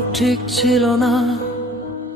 সব ঠিক ছিল না,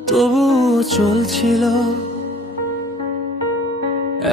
তবু চলছিল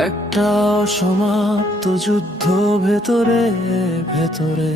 একটা অসমাপ্ত যুদ্ধ ভেতরে ভেতরে।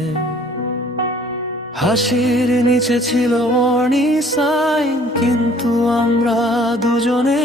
হাসির নিচে ছিল ওয়ার্নিং সাইন, কিন্তু আমরা দুজনে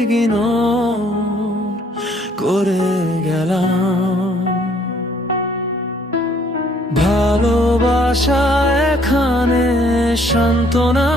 ইগনোর করে গেলাম। ভালোবাসা এখানে সান্ত্বনা,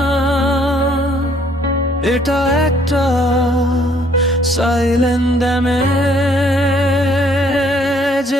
এটা একটা সাইলেন্ট ড্যামেজ।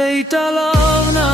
এইটা লাভ না,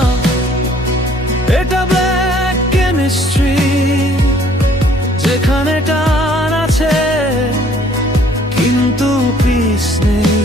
এটা ব্ল্যাক কেমিস্ট্রি, যেখানে টান আছে কিন্তু পিস নেই,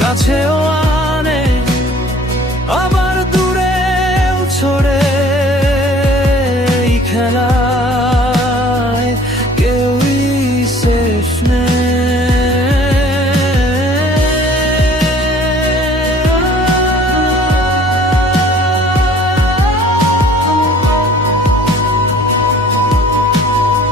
কাছেও আনে আবার দূরেও ছড়ে। এই খেলায় কেউই সেফ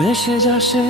মেসেজ আসে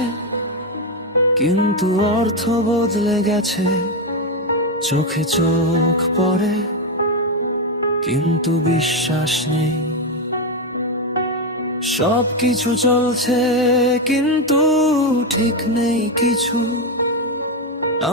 কিন্তু অর্থ বদলে গেছে, চোখে চোখ পড়ে কিন্তু বিশ্বাস নেই। সবকিছু চলছে কিন্তু ঠিক নেই কিছু,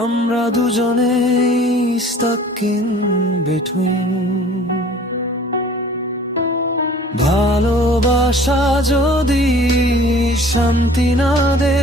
আমরা দুজনেই stuck in between। ভালোবাসা যদি শান্তি না দে,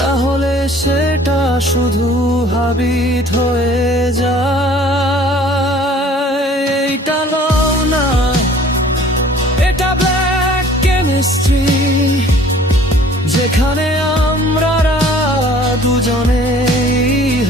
তাহলে সেটা শুধু হাবিট হয়ে যায়। এটা লও না, এটা ব্ল্যাক কেমিস্ট্রি, যেখানে আমরা দুজনে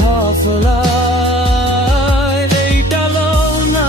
হাফ লাইফ। এইটা লও না,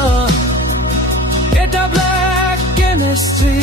এটা ব্ল্যাক কেমিস্ট্রি,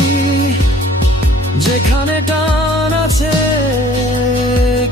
যেখানে টান আছে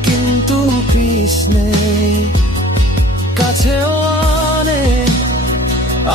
কিন্তু পিস নেই, কাছেও আনে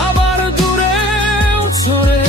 আবার দূরেও ছড়ে।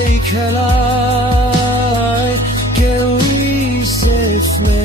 এই খেলায় কেউই সেফ নেই।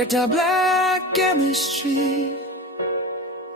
এটা ব্ল্যাক কেমিস্ট্রি,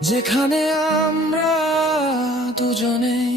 যেখানে আমরা দুজনেই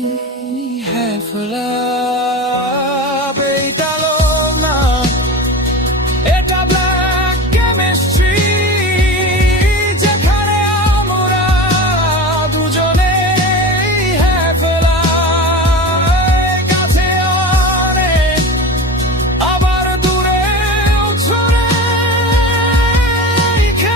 হ্যাভ লাইফ।